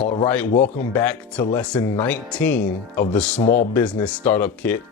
All right, welcome back to lesson 19 of the Small Business Startup Kit.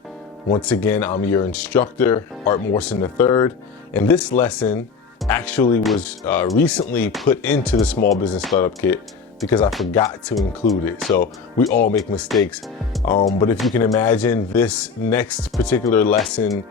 Once again, I'm your instructor, Art Morrison III, and this lesson actually was recently put into the Small Business Startup Kit because I forgot to include it. So we all make mistakes, but if you can imagine, this next particular lesson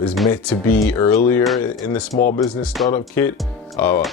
is meant to be earlier in the Small Business Startup Kit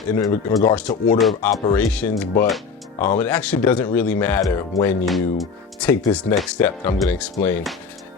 in regards to order of operations, but it actually doesn't really matter when you take this next step that I'm going to explain.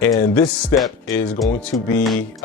And this step is going to be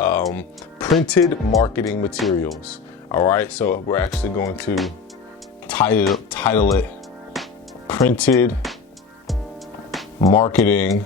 printed marketing materials. All right, so we're actually going to title it Printed Marketing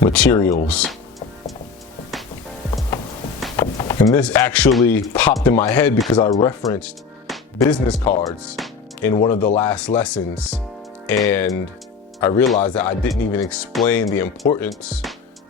Materials. And this actually popped in my head because I referenced business cards in one of the last lessons, and I realized that I didn't even explain the importance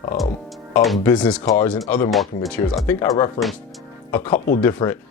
of business cards and other marketing materials. I think I referenced a couple different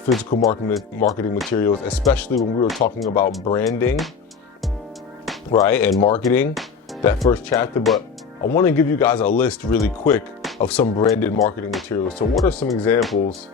physical marketing materials, especially when we were talking about branding, right, and marketing, that first chapter. But I want to give you guys a list really quick of some branded marketing materials. So what are some examples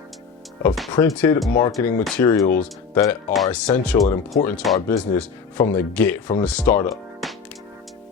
of printed marketing materials that are essential and important to our business from the startup?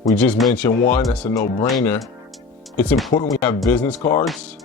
We just mentioned one, that's a no-brainer. It's important we have business cards.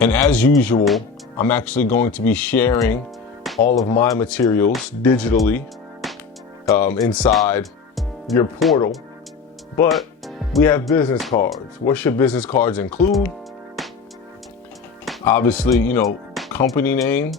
And as usual, I'm actually going to be sharing all of my materials digitally inside your portal. But we have business cards. What should business cards include? Obviously, company name,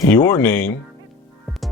your name,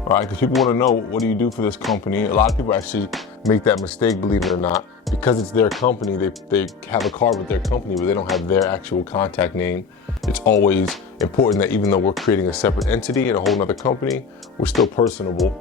right? Because people want to know, what do you do for this company? A lot of people actually make that mistake, believe it or not. Because it's their company, they have a card with their company, but they don't have their actual contact name. It's always important that even though we're creating a separate entity and a whole nother company, we're still personable,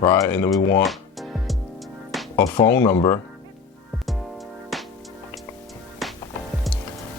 right? And then we want a phone number.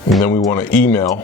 And then we want an email.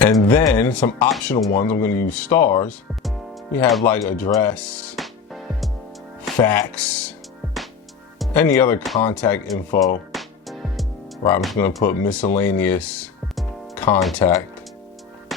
And then some optional ones, I'm going to use stars. We have like address, fax, any other contact info. Right, I'm just going to put miscellaneous contact.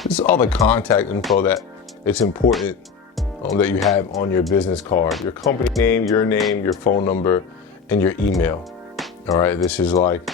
This is all the contact info that it's important that you have on your business card. Your company name, your phone number, and your email. All right, this is like,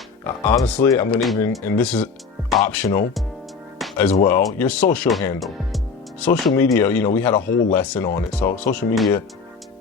honestly, I'm gonna and this is optional as well, your social handle. Social media, we had a whole lesson on it. So social media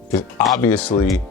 is obviously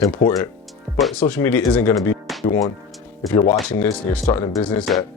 important, but social media isn't gonna be one. If you're watching this and you're starting a business at,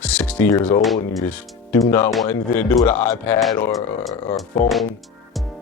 60 years old and you just do not want anything to do with an iPad or a phone,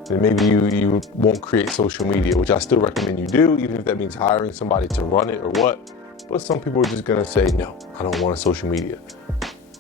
then maybe you won't create social media, which I still recommend you do, even if that means hiring somebody to run it or what. But some people are just gonna say, no, I don't want a social media.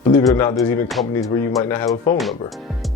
Believe it or not, there's even companies where you might not have a phone number.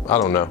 I don't know.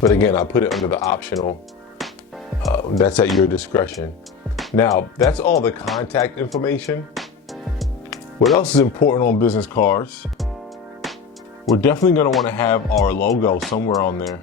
But again, I put it under the optional. That's at your discretion. Now, that's all the contact information. What else is important on business cards? We're definitely gonna wanna have our logo somewhere on there.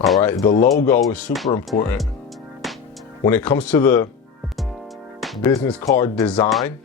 All right, the logo is super important. When it comes to the business card design,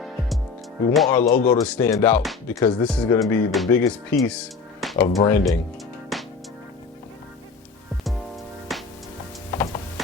we want our logo to stand out because this is going to be the biggest piece of branding.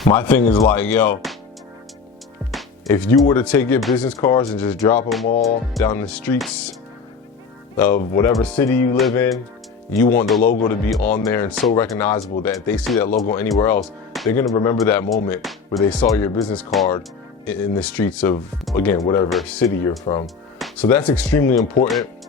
My thing is like, if you were to take your business cards and just drop them all down the streets of whatever city you live in, you want the logo to be on there and so recognizable that if they see that logo anywhere else, they're gonna remember that moment where they saw your business card in the streets of, again, whatever city you're from. So that's extremely important.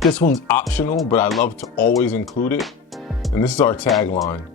This one's optional, but I love to always include it. And this is our tagline.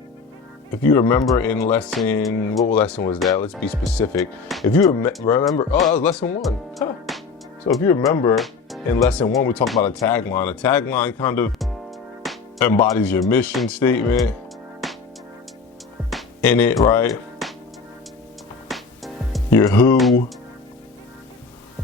If you remember in lesson, what lesson was that? Let's be specific. If you remember, that was lesson 1. Huh. So if you remember in lesson 1, we talked about a tagline. A tagline kind of embodies your mission statement in it, right? Your who,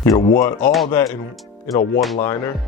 your what, all that in a one-liner.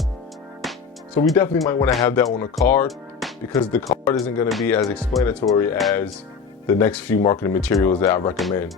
So we definitely might want to have that on a card, because the card isn't going to be as explanatory as the next few marketing materials that I recommend.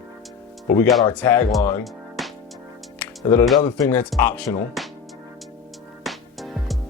But we got our tagline. And then another thing that's optional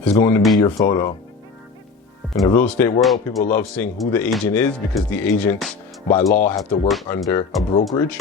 is going to be your photo. In the real estate world, people love seeing who the agent is, because the agents by law have to work under a brokerage.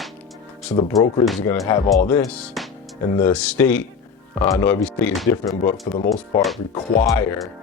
So the brokerage is going to have all this, and the state, I know every state is different, but for the most part require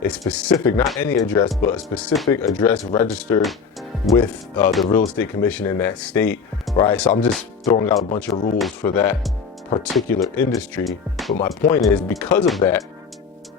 a specific, not any address, but a specific address registered with the real estate commission in that state, right? So I'm just throwing out a bunch of rules for that particular industry. But my point is, because of that,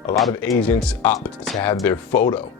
a lot of agents opt to have their photo,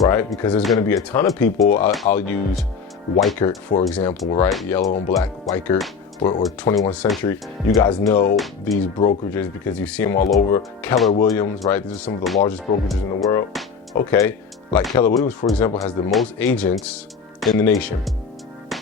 right? Because there's going to be a ton of people. I'll use Weichert, for example, right? Yellow and black Weichert, or 21st Century. You guys know these brokerages because you see them all over. Keller Williams, right? These are some of the largest brokerages in the world. Okay, like Keller Williams, for example, has the most agents in the nation.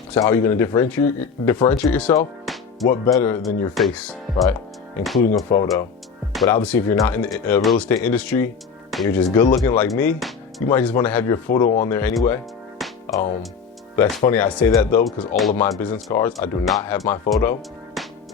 So how are you going to differentiate yourself? What better than your face, right? Including a photo. But obviously, if you're not in the real estate industry and you're just good looking like me, you might just want to have your photo on there anyway. That's funny I say that though, because all of my business cards, I do not have my photo.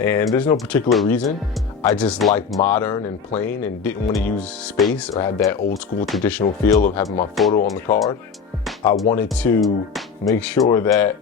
And there's no particular reason. I just like modern and plain and didn't want to use space or have that old school traditional feel of having my photo on the card. I wanted to make sure that,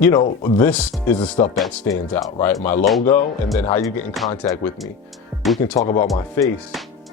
you know, this is the stuff that stands out, right? My logo, and then how you get in contact with me. We can talk about my face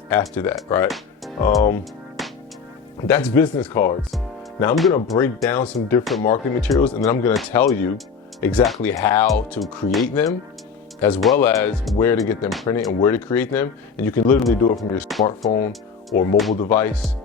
after that, right? That's business cards. Now I'm gonna break down some different marketing materials, and then I'm gonna tell you exactly how to create them, as well as where to get them printed and where to create them. And you can literally do it from your smartphone or mobile device.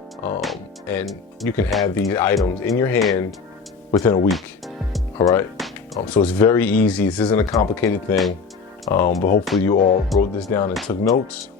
And you can have these items in your hand within a week, all right? So it's very easy. This isn't a complicated thing, but hopefully you all wrote this down and took notes.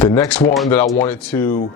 The next one that I wanted to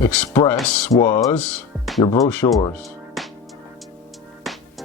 express was your brochures.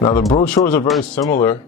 Now the brochures are very similar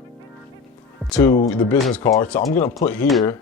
to the business card, so I'm gonna put here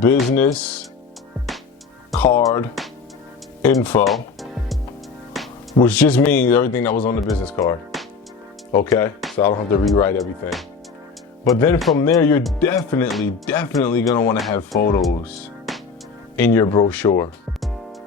business card info, which just means everything that was on the business card. Okay, so I don't have to rewrite everything. But then from there, you're definitely gonna wanna have photos in your brochure.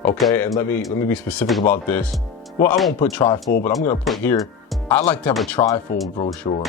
Okay, and let me be specific about this. Well, I won't put trifold, but I'm gonna put here, I like to have a trifold brochure.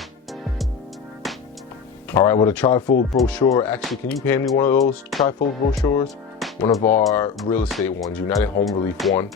All right, with a trifold brochure, actually, can you hand me one of those trifold brochures? One of our real estate ones, United Home Relief one.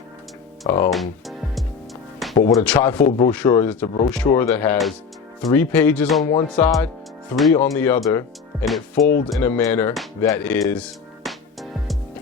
But what a trifold brochure is, it's a brochure that has 3 pages on one side, 3 on the other, and it folds in a manner that is,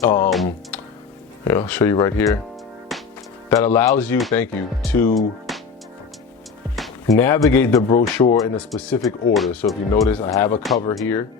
here, I'll show you right here, that allows you, thank you, to navigate the brochure in a specific order. So if you notice, I have a cover here,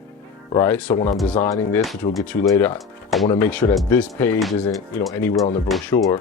right? So when I'm designing this, which we'll get to later, I want to make sure that this page isn't, anywhere on the brochure,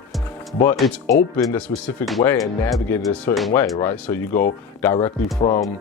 but it's opened a specific way and navigated a certain way, right? So you go directly from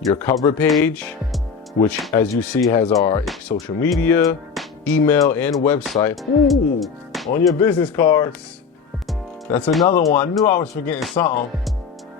your cover page, which as you see has our social media, email, and website. Ooh, on your business cards. That's another one. I knew I was forgetting something.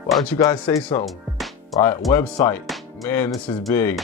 Why don't you guys say something? Right, website. Man, this is big.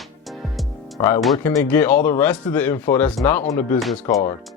Right, where can they get all the rest of the info that's not on the business card?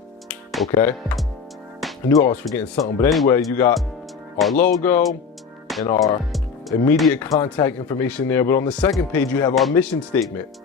Okay, I knew I was forgetting something. But anyway, you got our logo and our immediate contact information there. But on the second page, you have our mission statement.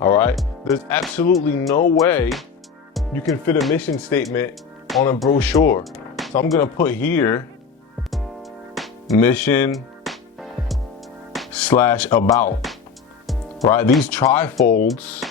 All right, there's absolutely no way you can fit a mission statement on a brochure. So I'm gonna put here mission /about, right? These trifolds,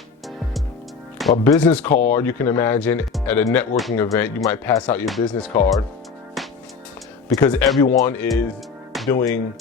a business card, you can imagine at a networking event, you might pass out your business card because everyone is doing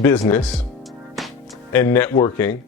business and networking.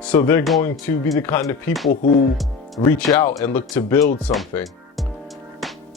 So they're going to be the kind of people who reach out and look to build something.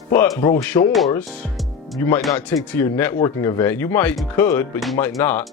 But brochures, you might not take to your networking event. You could, but you might not.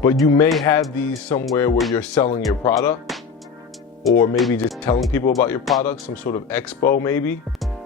But you may have these somewhere where you're selling your product, or maybe just telling people about your product, some sort of expo maybe,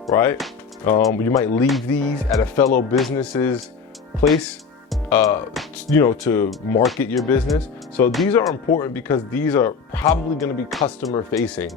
right? You might leave these at a fellow business's place, to market your business. So these are important because these are probably gonna be customer facing.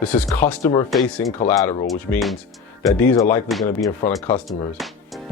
This is customer facing collateral, which means that these are likely gonna be in front of customers.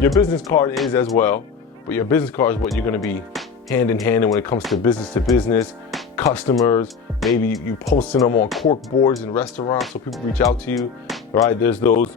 Your business card is as well, but your business card is what you're gonna be hand in hand when it comes to business, customers. Maybe you posting them on cork boards in restaurants so people reach out to you, right? There's those,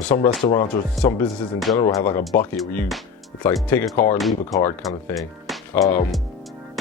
some restaurants or some businesses in general have like a bucket where it's like take a card, leave a card kind of thing.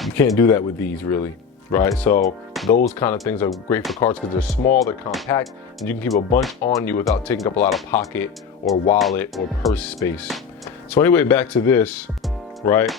You can't do that with these really, right? So those kind of things are great for cards because they're small, they're compact, and you can keep a bunch on you without taking up a lot of pocket or wallet or purse space. So anyway, back to this, right?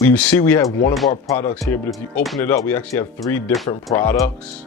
You see we have one of our products here, but if you open it up, we actually have 3 different products,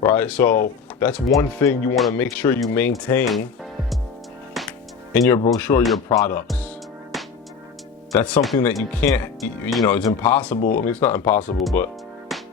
right? So that's one thing you want to make sure you maintain in your brochure, your products. That's something that you can't, it's impossible. I mean, it's not impossible, but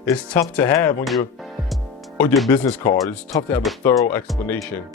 it's tough to have on your business card. It's tough to have a thorough explanation,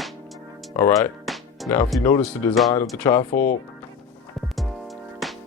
all right? Now, if you notice the design of the trifold,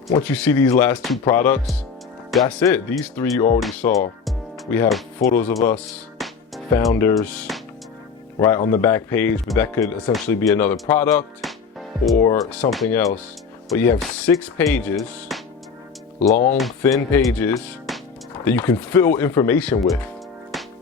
once you see these last 2 products, that's it. These 3 you already saw. We have photos of us, founders, right on the back page, but that could essentially be another product or something else. But you have 6 pages, long, thin pages that you can fill information with,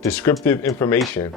descriptive information.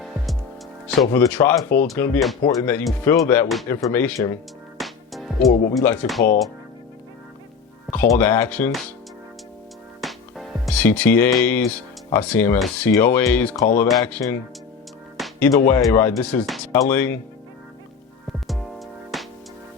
So for the trifold, it's going to be important that you fill that with information, or what we like to call to actions, CTAs, I see them as COAs, call of action. Either way, right, this is telling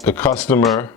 the customer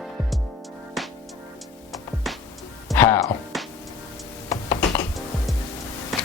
how.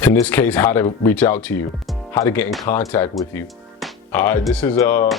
In this case, how to reach out to you, how to get in contact with you. All right, this is a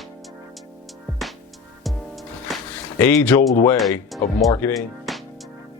age-old way of marketing.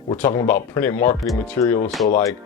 We're talking about printed marketing materials. So like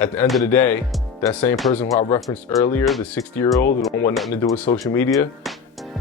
at the end of the day, that same person who I referenced earlier, the 60-year-old who don't want nothing to do with social media,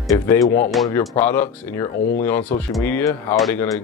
if they want one of your products and you're only on social media, how are they gonna,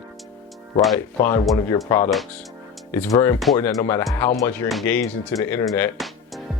find one of your products? It's very important that no matter how much you're engaged into the internet,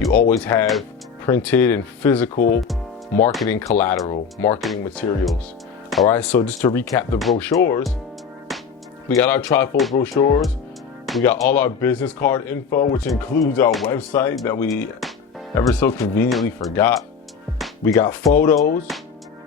you always have printed and physical marketing collateral, marketing materials. All right, so just to recap the brochures, we got our trifold brochures. We got all our business card info, which includes our website that we ever so conveniently forgot. We got photos,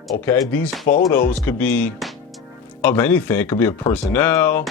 okay? These photos could be of anything. It could be of personnel,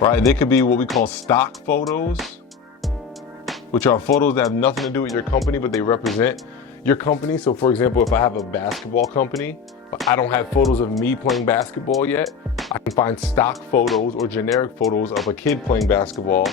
right? They could be what we call stock photos, which are photos that have nothing to do with your company, but they represent your company. So for example, if I have a basketball company, but I don't have photos of me playing basketball yet, I can find stock photos or generic photos of a kid playing basketball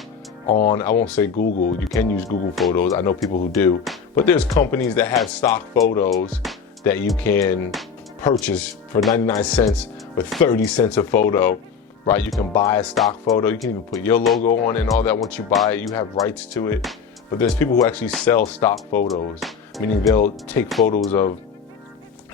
on, I won't say Google, you can use Google Photos, I know people who do, but there's companies that have stock photos that you can purchase for 99 cents with 30 cents a photo, right? You can buy a stock photo, you can even put your logo on it and all that. Once you buy it, you have rights to it. But there's people who actually sell stock photos, meaning they'll take photos of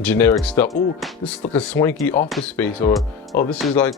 generic stuff. Oh, this is like a swanky office space, or oh, this is like,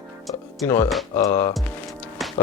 a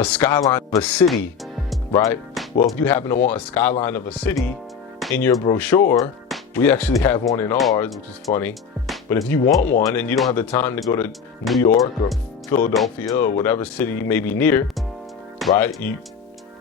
skyline of a city, right? Well, if you happen to want a skyline of a city in your brochure, we actually have one in ours, which is funny. But if you want one and you don't have the time to go to New York or Philadelphia or whatever city you may be near, right? You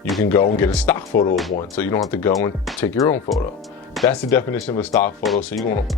can go and get a stock photo of one, so you don't have to go and take your own photo. That's the definition of a stock photo. So you want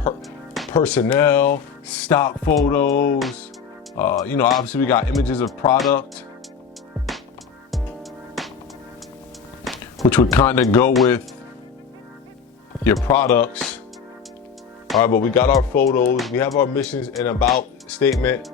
personnel, stock photos, obviously we got images of product, which would kind of go with your products. All right, but we got our photos, we have our missions and about statement.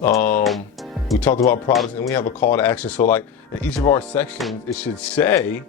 We talked about products and we have a call to action. So like in each of our sections, it should say,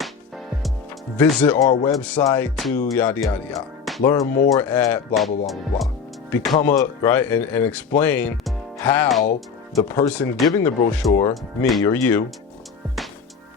visit our website to yada, yada, yada. learn more at blah, blah, blah, blah, blah. Become right, and explain how the person giving the brochure, me or you,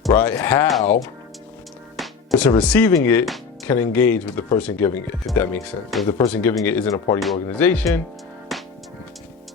right, how the person receiving it can engage with the person giving it, if that makes sense. If the person giving it isn't a part of your organization,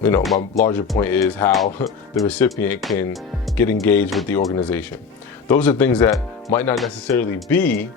you know, my larger point is how the recipient can get engaged with the organization. Those are things that might not necessarily be,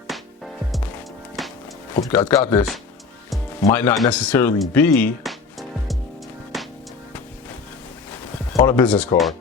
hope you guys got this, might not necessarily be on a business card.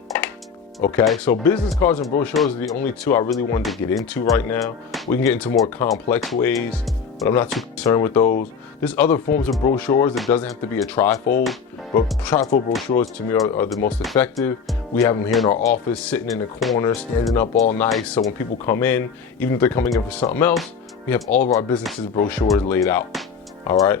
Okay, so business cards and brochures are the only two I really wanted to get into right now. We can get into more complex ways, but I'm not too concerned with those. There's other forms of brochures. It doesn't have to be a trifold, but trifold brochures to me are the most effective. We have them here in our office, sitting in the corner, standing up all nice. So when people come in, even if they're coming in for something else, we have all of our businesses brochures laid out. All right.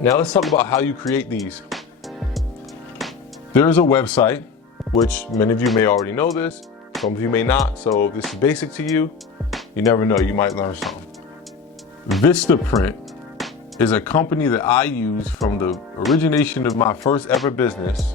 Now let's talk about how you create these. There is a website, which many of you may already know this, some of you may not. So if this is basic to you, you never know, you might learn something. Vistaprint is a company that I use from the origination of my first ever business.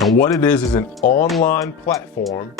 And what it is an online platform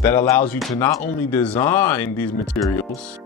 that allows you to not only design these materials,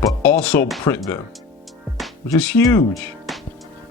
but also print them, which is huge.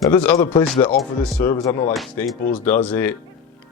Now there's other places that offer this service. I know like Staples does it,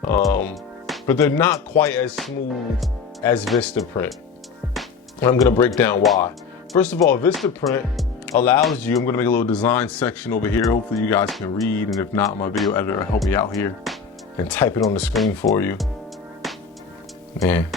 but they're not quite as smooth as Vistaprint. And I'm gonna break down why. First of all, Vistaprint allows you, I'm gonna make a little design section over here. Hopefully you guys can read, and if not, my video editor will help me out here and type it on the screen for you. Man,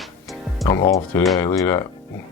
I'm off today, look at that.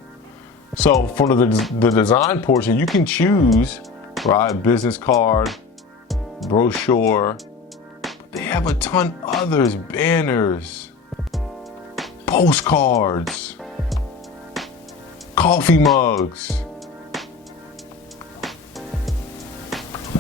So for the design portion, you can choose, right, business card, brochure, but they have a ton others, banners, postcards, coffee mugs,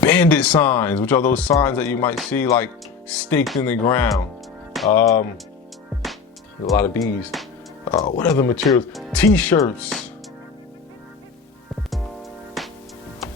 bandit signs, which are those signs that you might see like staked in the ground. A lot of bees. What other materials? T-shirts,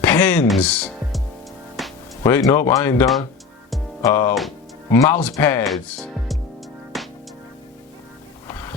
pens. Wait, nope, I ain't done. Mouse pads.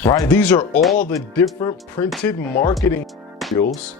Right, these are all the different printed marketing materials.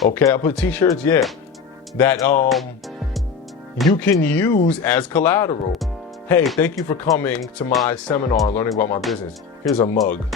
Okay, I put T-shirts, yeah, that you can use as collateral. Hey, thank you for coming to my seminar and learning about my business. Here's a mug,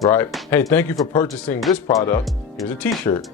right? Hey, thank you for purchasing this product. Here's a T-shirt.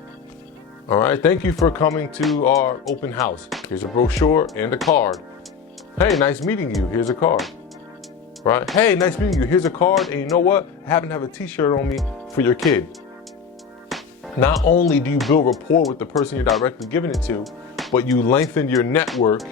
All right, thank you for coming to our open house. Here's a brochure and a card. Hey, nice meeting you. Here's a card. Right? Hey, nice meeting you. Here's a card, and you know what? I happen to have a T-shirt on me for your kid. Not only do you build rapport with the person you're directly giving it to, but you lengthen your network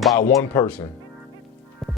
by one person.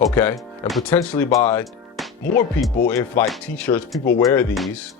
Okay? And potentially by more people if like T-shirts, people wear these,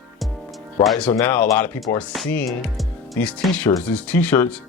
right? So now a lot of people are seeing these T-shirts. These T-shirts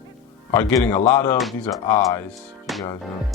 are getting a lot of, these are eyes, if you guys know,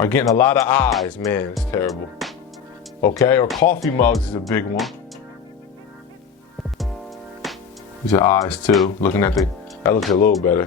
are getting a lot of eyes. Man, it's terrible. Okay, or coffee mugs is a big one. These are eyes too. Looking at that looks a little better.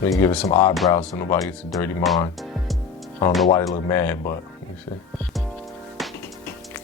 Let me give it some eyebrows so nobody gets a dirty mind. I don't know why they look mad, but let me see.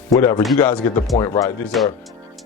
Whatever, you guys get the point, right? These are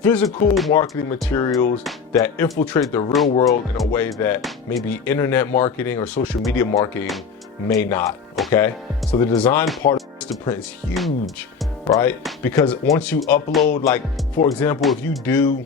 physical marketing materials that infiltrate the real world in a way that maybe internet marketing or social media marketing may not, okay? So the design part of Vistaprint is huge, right? Because once you upload, like, for example, if you do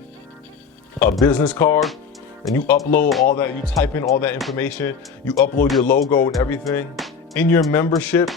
a business card and you upload all that, you type in all that information, you upload your logo and everything, in your membership,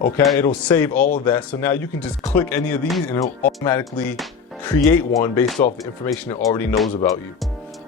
okay, it'll save all of that. So now you can just click any of these and it'll automatically create one based off the information it already knows about you,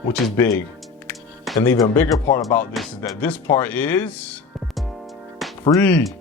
which is big. And the even bigger part about this is that this part is free.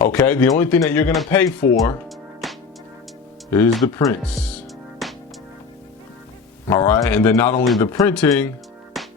Okay, the only thing that you're gonna pay for is the prints. All right, and then not only the printing,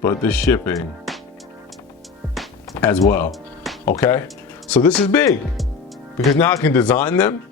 but the shipping as well, okay? So this is big because now I can design them,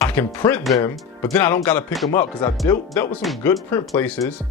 I can print them, But then I don't gotta pick them up because I've dealt with some good print places,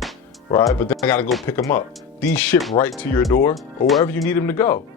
right? But then I gotta go pick them up. These ship right to your door or wherever you need them to go.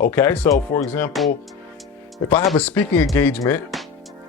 Okay, so for example, if I have a speaking engagement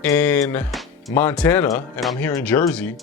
in Montana and I'm here in Jersey,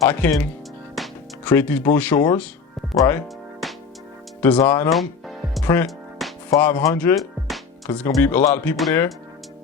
I can create these brochures, right? Design them, print 500, because there's gonna be a lot of people there,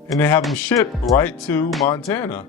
and then have them shipped right to Montana.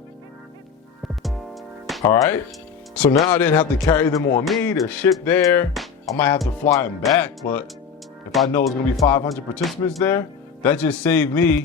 All right? So now I didn't have to carry them on me, they're shipped there. I might have to fly them back, but if I know it's gonna be 500 participants there, that just saved me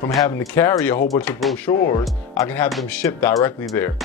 from having to carry a whole bunch of brochures. I can have them shipped directly there,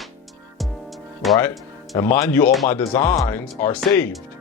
right? And mind you, all my designs are saved.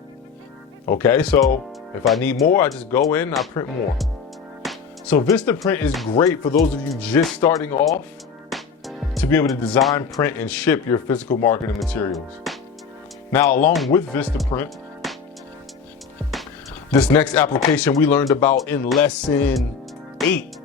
Okay, so if I need more, I just go in and I print more. So Vistaprint is great for those of you just starting off to be able to design, print, and ship your physical marketing materials. Now, along with Vistaprint, this next application we learned about in lesson 8,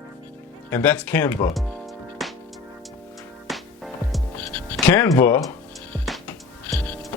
and that's Canva. Canva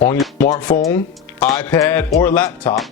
on your smartphone, iPad, or laptop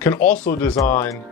can also design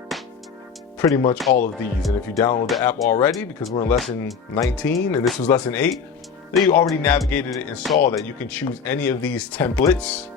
pretty much all of these. And if you download the app already, because we're in lesson 19 and this was lesson 8, then you already navigated it and saw that you can choose any of these templates,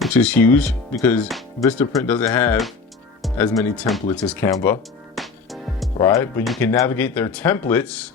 which is huge because Vistaprint doesn't have as many templates as Canva, right? But you can navigate their templates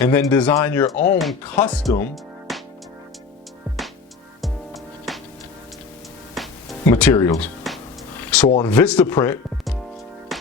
and then design your own custom materials. So on Vistaprint,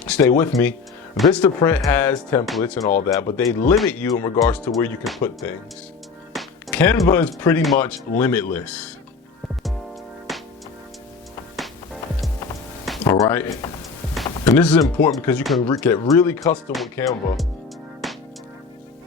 stay with me, Vistaprint has templates and all that, but they limit you in regards to where you can put things. Canva is pretty much limitless. All right? And this is important because you can get really custom with Canva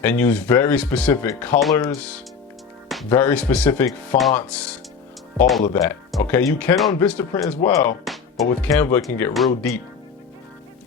and use very specific colors, very specific fonts, all of that. Okay, you can on Vistaprint as well, but with Canva it can get real deep.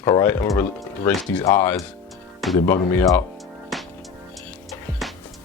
All right, I'm gonna erase these eyes because they're bugging me out.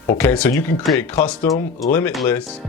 Okay, so you can create custom, limitless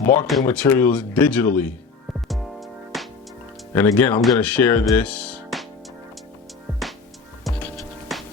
marketing materials digitally. And again, I'm gonna share this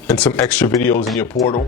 and some extra videos in your portal,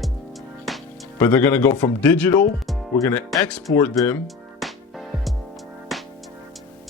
but they're gonna go from digital, we're gonna export them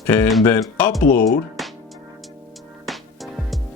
and then upload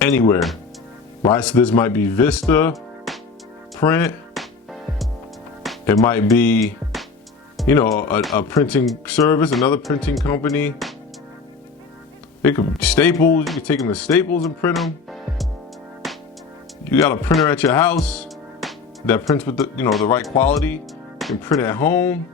anywhere, right? So this might be Vistaprint. It might be, a printing service, another printing company. It could be Staples. You could take them to Staples and print them. You got a printer at your house that prints with the right quality. You can print at home.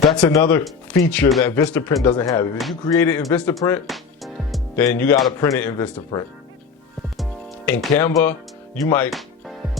That's another feature that Vistaprint doesn't have. If you create it in Vistaprint, then you gotta print it in Vistaprint. In Canva, you might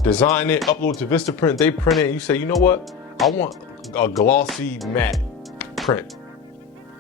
design it, upload to Vistaprint, they print it, and you say, you know what? I want a glossy matte print.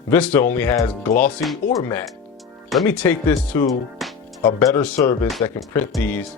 Vista only has glossy or matte. Let me take this to a better service that can print these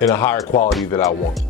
in a higher quality that I want.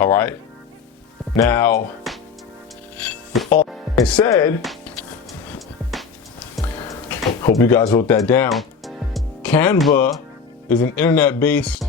All right? Now, with all that said, hope you guys wrote that down. Canva is an internet-based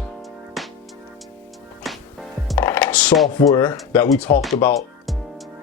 software that we talked about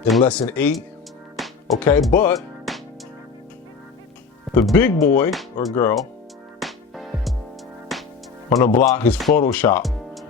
in lesson 8, okay? But the big boy or girl on the block is Photoshop.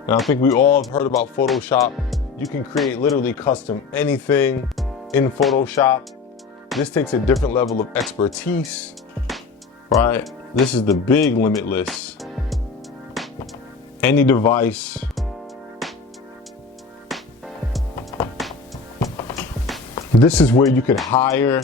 Now I think we all have heard about Photoshop. You can create literally custom anything in Photoshop. This takes a different level of expertise, right? This is the big limitless. Any device. This is where you could hire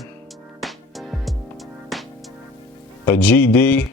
a GD,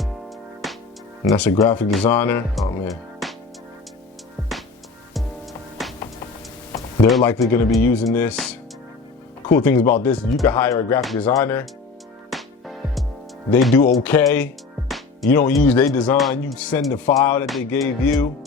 and that's a graphic designer. Oh man. They're likely gonna be using this. Cool things about this, you can hire a graphic designer. They do okay. You don't use their design, you send the file that they gave you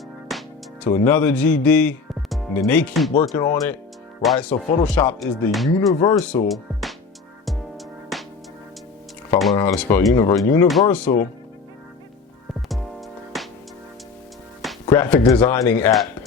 to another GD, and then they keep working on it, right? So Photoshop is the universal, if I learn how to spell universal graphic designing app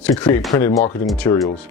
to create printed marketing materials.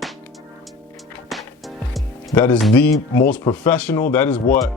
That is the most professional. That is what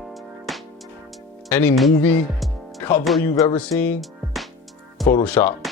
any movie cover you've ever seen, Photoshop.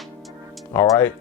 All right.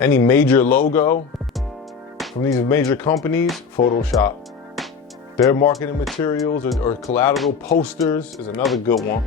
Any major logo from these major companies, Photoshop. Their marketing materials or collateral posters is another good one.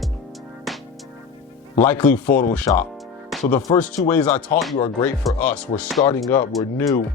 Likely Photoshop. So the first two ways I taught you are great for us. We're starting up, we're new.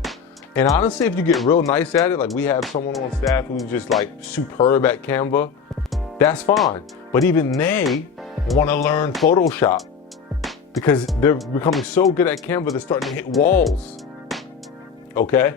And honestly, if you get real nice at it, like we have someone on staff who's just like superb at Canva, that's fine. But even they want to learn Photoshop because they're becoming so good at Canva, they're starting to hit walls. Okay?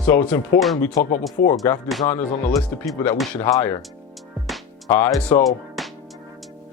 So it's important, we talked about before, graphic designers on the list of people that we should hire. All right, so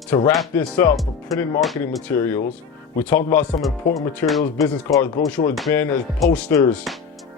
to wrap this up for printed marketing materials, we talked about some important materials: business cards, brochures, banners, posters.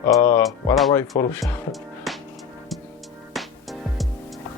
Why'd I write Photoshop?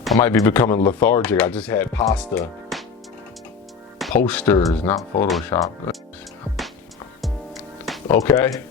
I might be becoming lethargic. I just had pasta. Posters, not Photoshop. Okay.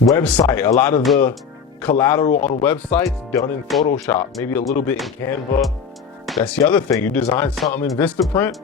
Website. A lot of the collateral on websites done in Photoshop. Maybe a little bit in Canva. That's the other thing. You design something in Vistaprint,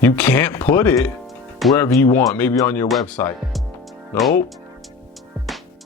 you can't put it wherever you want, maybe on your website. Nope,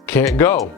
can't go.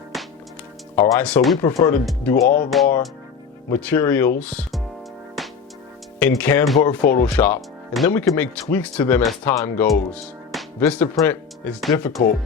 All right, so we prefer to do all of our materials in Canva or Photoshop, and then we can make tweaks to them as time goes. Vistaprint is difficult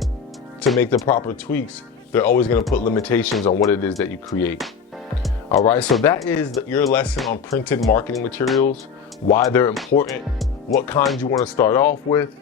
to make the proper tweaks. They're always gonna put limitations on what it is that you create. All right, so that is your lesson on printed marketing materials, why they're important, what kinds you want to start off with.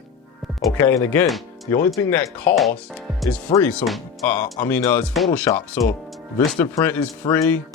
Okay, and again, the only thing that costs is free. So, it's Photoshop. So Vistaprint is free.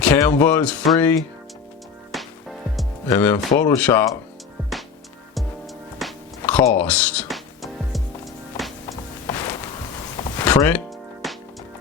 Canva is free. And then Photoshop cost. Print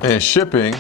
and shipping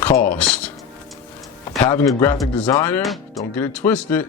cost. Having a graphic designer, don't get it twisted,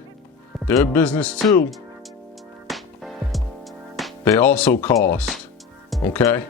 they're a business too. They also cost, okay?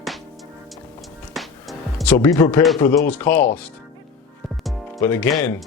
So be prepared for those costs. But again,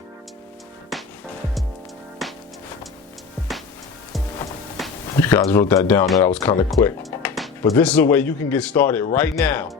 you guys wrote that down, that was kind of quick. But this is a way you can get started right now.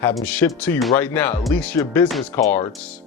Have them shipped to you right now, at least your business cards.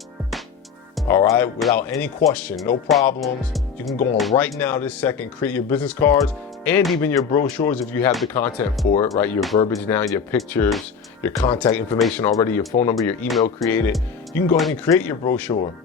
All right, without any question, no problems. You can go on right now this second, create your business cards and even your brochures if you have the content for it, right? Your verbiage now, your pictures, your contact information already, your phone number, your email created. You can go ahead and create your brochure,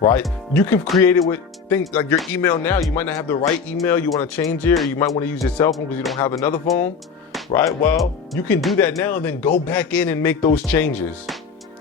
right? You can create it with things like your email now. You might not have the right email, you want to change it, or you might want to use your cell phone because you don't have another phone, right? Well, you can do that now and then go back in and make those changes.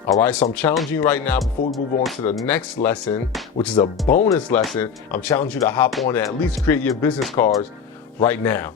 All right, so I'm challenging you right now before we move on to the next lesson, which is a bonus lesson. I'm challenging you to hop on and at least create your business cards right now.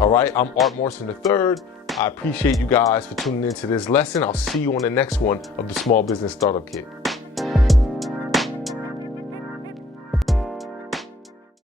All right, I'm Art Morrison III. I appreciate you guys for tuning into this lesson. I'll see you on the next one of the Small Business Startup Kit.